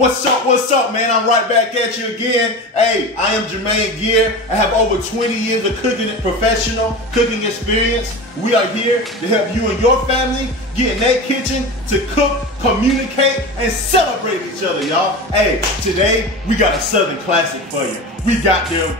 What's up, man? I'm right back at you again. Hey, I am Jermaine Gear. I have over 20 years of professional cooking experience. We are here to help you and your family get in that kitchen to cook, communicate, and celebrate each other, y'all. Hey, today we got a Southern classic for you. We got them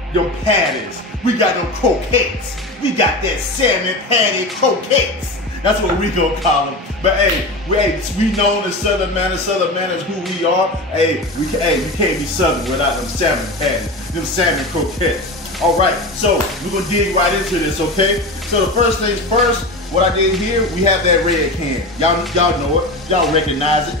patties. We got them croquettes. We got that salmon patty croquettes. That's what we gonna call them. But hey, we known as Southern manners. Southern manners who we are. Hey, we can't be Southern without them salmon patties, them salmon croquettes. All right, so we're gonna dig right into this, okay? So the first things first, what I did here, we have that red can. Y'all know it. Y'all recognize it.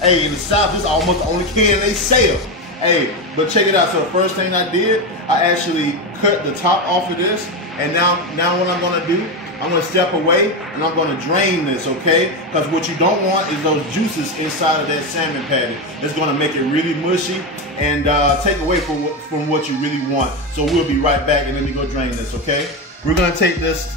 Hey, in the South, this is almost the only can they sell. Hey, but check it out. So the first thing I did, I actually cut the top off of this, and now what I'm gonna do, I'm gonna step away and I'm gonna drain this, okay? Because what you don't want is those juices inside of that salmon patty. It's gonna make it really mushy and take away from what you really want. So we'll be right back and let me go drain this, okay? We're gonna take this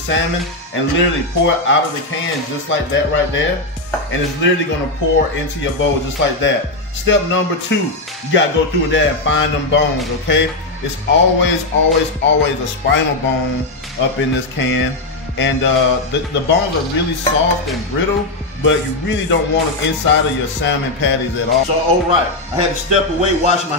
salmon and literally pour it out of the can just like that right there. And it's literally gonna pour into your bowl just like that. Step number 2, you gotta go through that and find them bones, okay? It's always a spinal bone up in this can. And the bones are really soft and brittle, but you really don't want them inside of your salmon patties at all. So, all right, I had to step away, wash my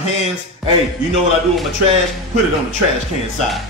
hands. Hey, you know what I do with my trash? Put it on the trash can side.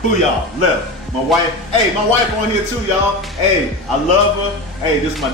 Booyah, left. My wife on here too, y'all. Hey, I love her. Hey, this my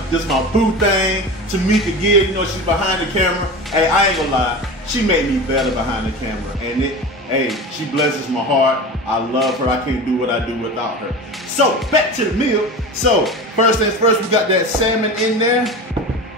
boo thing. Tamika Gear, you know she's behind the camera. Hey, I ain't gonna lie, she made me better behind the camera, and hey, she blesses my heart. I love her. I can't do what I do without her. So, back to the meal. So, first things first, we got that salmon in there.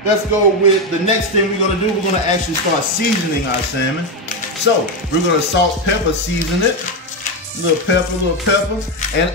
Let's go with the next thing we're gonna do. We're gonna actually start seasoning our salmon. So, we're gonna salt, pepper, season it. Little pepper. And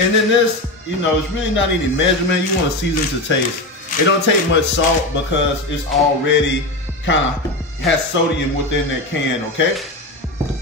in this, you know, it's really not any measurement. You wanna season to taste. It don't take much salt because it's already kind of has sodium within that can, okay?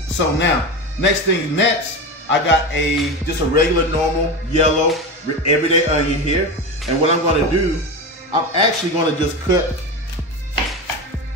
So now, next, I got just a regular, normal, yellow, everyday onion here. And what I'm gonna do, I'm actually gonna just cut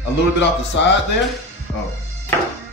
a little bit off the side there. Oh,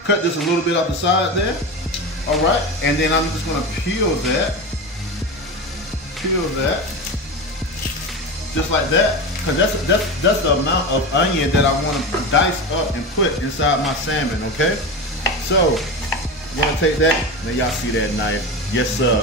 cut this a little bit off the side there. All right, and then I'm just gonna peel that, just like that. Cause that's the amount of onion that I wanna dice up and put inside my salmon, okay? So, I'm gonna take that, now y'all see that knife. Yes sir,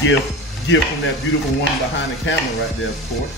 gift from that beautiful woman behind the camera right there, of course.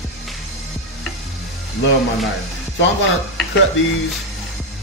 Love my knife. So I'm gonna cut these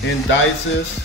in dices.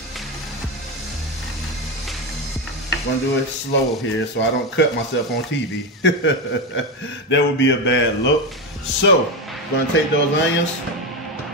I'm gonna do it slow here so I don't cut myself on TV. That would be a bad look. So, I'm gonna take those onions,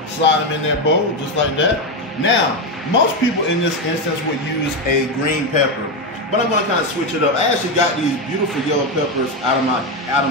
slide them in that bowl just like that. Now, most people in this instance would use a green pepper, but I'm gonna kind of switch it up. I actually got these beautiful yellow peppers out of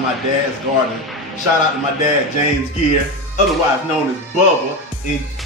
my dad's garden. Shout out to my dad, James Gear, otherwise known as Bubba,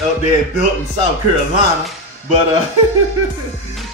up there built in South Carolina. But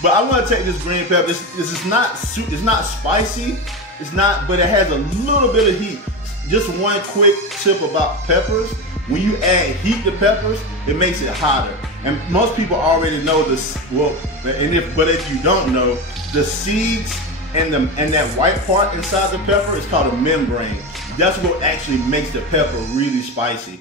but I want to take this green pepper. This is not spicy. It's not, but it has a little bit of heat. Just one quick tip about peppers. When you add heat to peppers, it makes it hotter. And most people already know this. Well, but if you don't know, the seeds and that white part inside the pepper is called a membrane. That's what actually makes the pepper really spicy.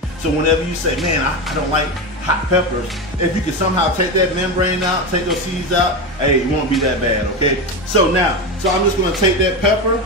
So whenever you say, man, I don't like hot peppers, if you can somehow take that membrane out, take those seeds out, hey, it won't be that bad, okay? So I'm just gonna take that pepper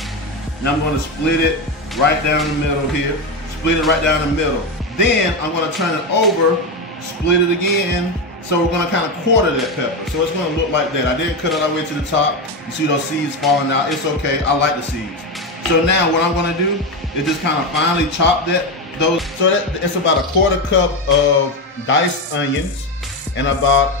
and I'm gonna split it right down the middle here. Split it right down the middle. Then I'm gonna turn it over, split it again. So we're gonna kind of quarter that pepper. So it's gonna look like that. I didn't cut it all the way to the top. You see those seeds falling out. It's okay, I like the seeds. So now what I'm gonna do is just kind of finely chop those. So it's about a 1/4 cup of diced onions and about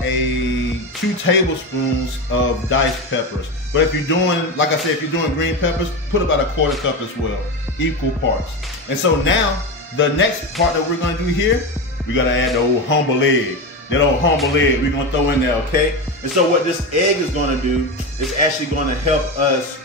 2 tablespoons of diced peppers. But if you're doing, like I said, if you're doing green peppers, put about a 1/4 cup as well, equal parts. And so now, the next part that we're gonna do here, we gotta add the old humble egg. That old humble egg we're gonna throw in there, okay? And so what this egg is gonna do is actually gonna help us,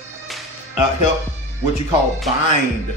help what you call bind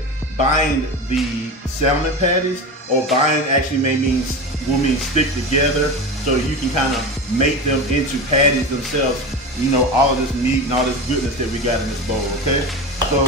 the salmon patties, or bind actually may mean will mean stick together, so you can kind of make them into patties themselves. You know, all of this meat and all this goodness that we got in this bowl, okay? So,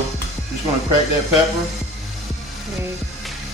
just gonna crack that pepper. Okay.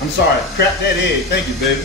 I'm sorry, crack that egg. Thank you, baby.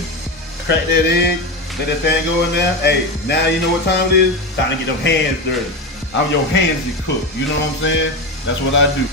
Crack that egg, let that thing go in there. Hey, now you know what time it is? Time to get them hands dirty. I'm your handsy cook, you know what I'm saying? That's what I do.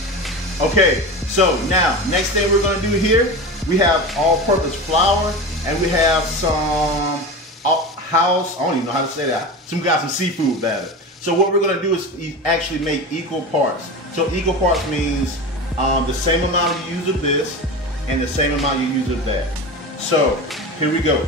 Okay, so now, next thing we're gonna do here, we have all-purpose flour, and we have some I don't even know how to say that. We got some seafood batter. So what we're gonna do is actually make equal parts. So equal parts means the same amount you use of this and the same amount you use of that. So here we go.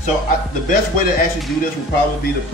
So the best way to actually do this would probably be to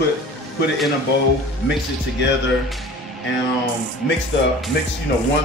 put it in a bowl, mix it together, and mix 1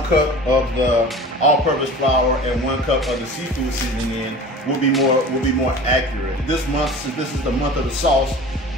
cup of the all-purpose flour and 1 cup of the seafood seasoning in will be more accurate. This month, since this is the month of the sauce,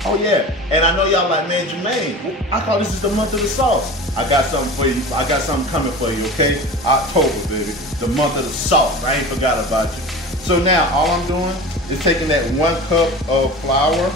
oh yeah, and I know y'all like, man, Jermaine, I thought this is the month of the sauce. I got something for you. I got something coming for you, okay? October, baby, the month of the sauce. I ain't forgot about you. So now, all I'm doing is taking that 1 cup of flour,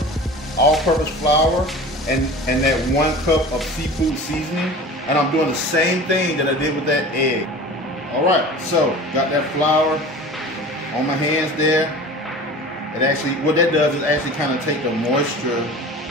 all-purpose flour, and that 1 cup of seafood seasoning, and I'm doing the same thing that I did with that egg. All right, so got that flour on my hands there. It actually, what that does is actually kind of take the moisture,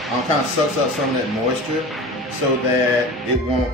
kind of sucks up some of that moisture, so that it won't,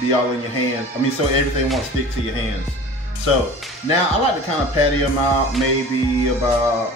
be all in your hands. I mean, so everything won't stick to your hands. So now I like to kind of patty them out, maybe about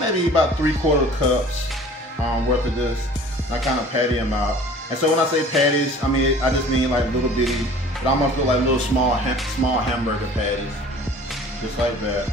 3/4 cups worth of this. I kind of patty them out. And so when I say patties, I just mean like little bitty, it almost look like little small hamburger patties, just like that.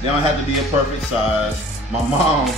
They don't have to be a perfect size. My mom,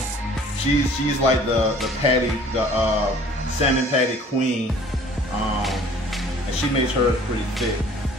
she's like the salmon patty queen, and she makes hers pretty thick.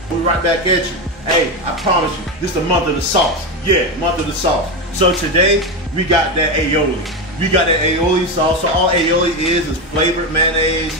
We're right back at you. Hey, I promise you, this is the month of the sauce. Yeah, month of the sauce. So today we got that aioli. We got that aioli sauce. So all aioli is flavored mayonnaise.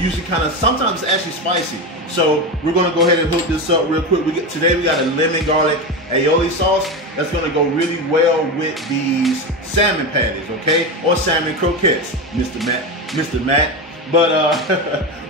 Usually sometimes it's actually spicy. So we're gonna go ahead and hook this up real quick. Today we got a lemon garlic aioli sauce that's gonna go really well with these salmon patties, okay? Or salmon croquettes, Mr. Matt. But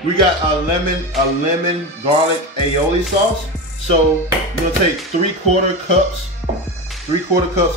we got a lemon garlic aioli sauce. So we're gonna take 3/4 cups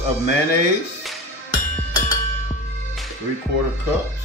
of mayonnaise. 3/4 cups,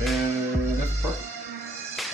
and that's perfect.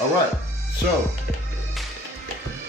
All right, so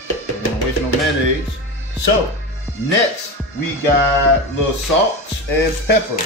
don't want to waste no mayonnaise. So next we got a little salt and pepper.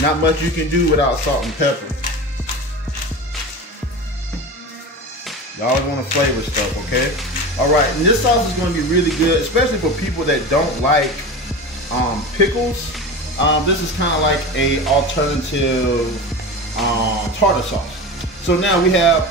Not much you can do without salt and pepper. Y'all want to flavor stuff, okay? All right, and this sauce is going to be really good, especially for people that don't like pickles. This is kind of like a alternative tartar sauce. So now we have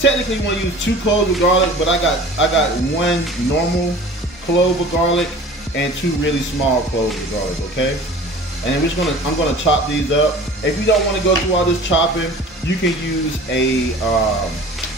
technically you want to use 2 cloves of garlic, but I got 1 normal clove of garlic and 2 really small cloves of garlic, okay? And I'm gonna chop these up. If you don't want to go through all this chopping, you can use a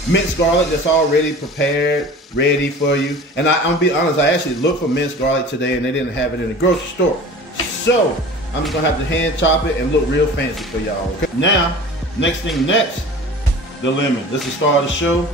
minced garlic that's already prepared, ready for you. And I'm gonna be honest, I actually looked for minced garlic today and they didn't have it in the grocery store. So I'm just gonna have to hand chop it and look real fancy for y'all, okay? Now, next, the lemon. This is the star of the show.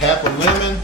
Half a lemon.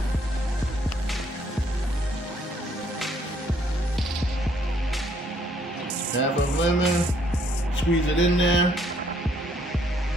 Half a lemon. Squeeze it in there.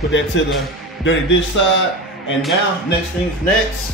Put that to the dirty dish side. And now, next thing's next.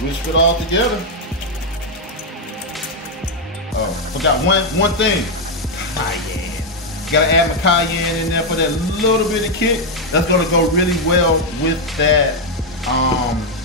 Whisk it all together. Oh, forgot one thing. Cayenne. Gotta add my cayenne in there for that little bit of kick. That's gonna go really well with that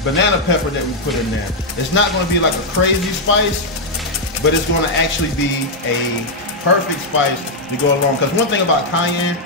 banana pepper that we put in there. It's not gonna be like a crazy spice, but it's gonna actually be a perfect spice to go along. Because one thing about cayenne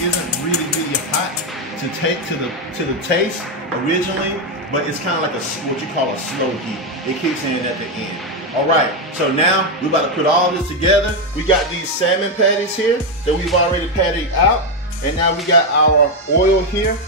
isn't really hot to take to the taste originally, but it's kind of like what you call a slow heat. It kicks in at the end. All right, so now we're about to put all this together. We got these salmon patties here that we've already patted out, and now we got our oil here.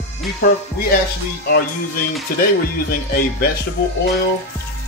We actually are using, today we're using a vegetable oil.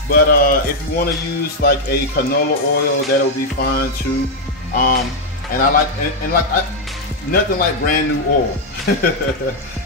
But if you want to use like a canola oil, that'll be fine too. And I like nothing like brand new oil.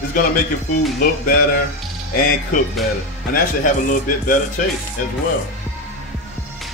It's gonna make your food look better and cook better, and actually have a little bit better taste as well.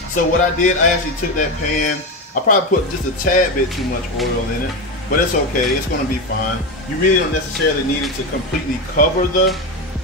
So what I did, I actually took that pan. I probably put just a tad bit too much oil in it, but it's okay. It's gonna be fine. You really don't necessarily need it to completely cover the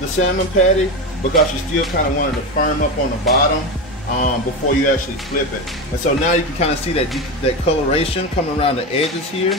salmon patty, because you still kind of want it to firm up on the bottom before you actually flip it. And so now you can kind of see that coloration coming around the edges here.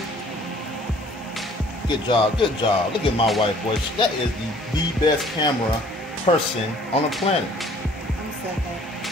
Good job, good job. Look at my wife, boy. That is the best camera person on the planet.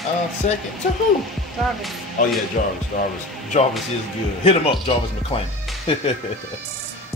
I'm second. Second to who? Jarvis. Oh yeah, Jarvis. Jarvis is good. Hit him up, Jarvis McClain.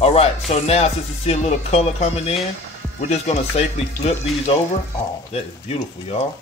All right, so now since you see a little color coming in, we're just gonna safely flip these over. Oh, that is beautiful, y'all.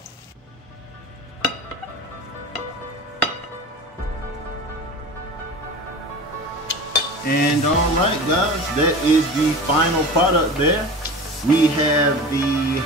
And all right, guys, that is the final product there. We have the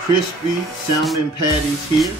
crispy salmon patties here.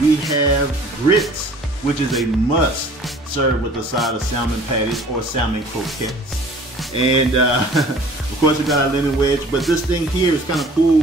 We have grits, which is a must serve with a side of salmon patties or salmon croquettes. And of course, we got our lemon wedge, but this thing here is kind of cool.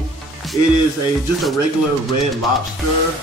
It is just a regular red lobster.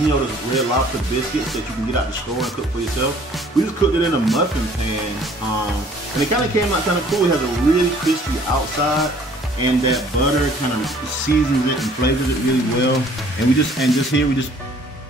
You know, those red lobster biscuits that you can get out the store and cook for yourself. We just cooked it in a muffin pan, and it kind of came out kind of cool. It has a really crispy outside, and that butter kind of seasons it and flavors it really well. And just here we just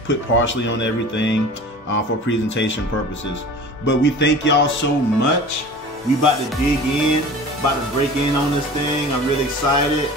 put parsley on everything for presentation purposes. But we thank y'all so much. We about to dig in, about to break in on this thing. I'm really excited.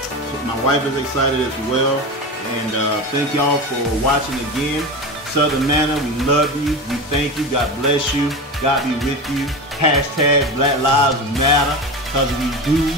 My wife is excited as well. And thank y'all for watching again. Southern Manna, we love you. We thank you. God bless you. God be with you. Hashtag Black Lives Matter, because we do.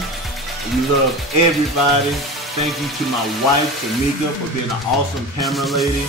We love everybody. Thank you to my wife, Tamika, for being an awesome camera lady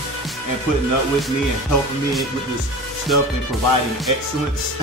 and putting up with me and helping me with this stuff and providing excellence.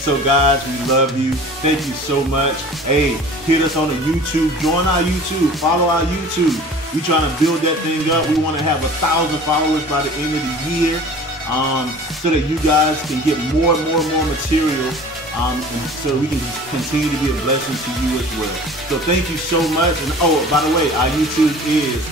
So guys, we love you. Thank you so much. Hey, hit us on the YouTube. Join our YouTube. Follow our YouTube. We trying to build that thing up. We want to have 1,000 followers by the end of the year, so that you guys can get more and more material, and so we can continue to be a blessing to you as well. So thank you so much. And oh, by the way, our YouTube is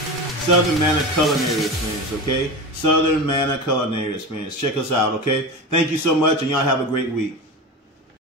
Southern Manna Culinary Experience, okay? Southern Manna Culinary Experience. Check us out, okay? Thank you so much, and y'all have a great week.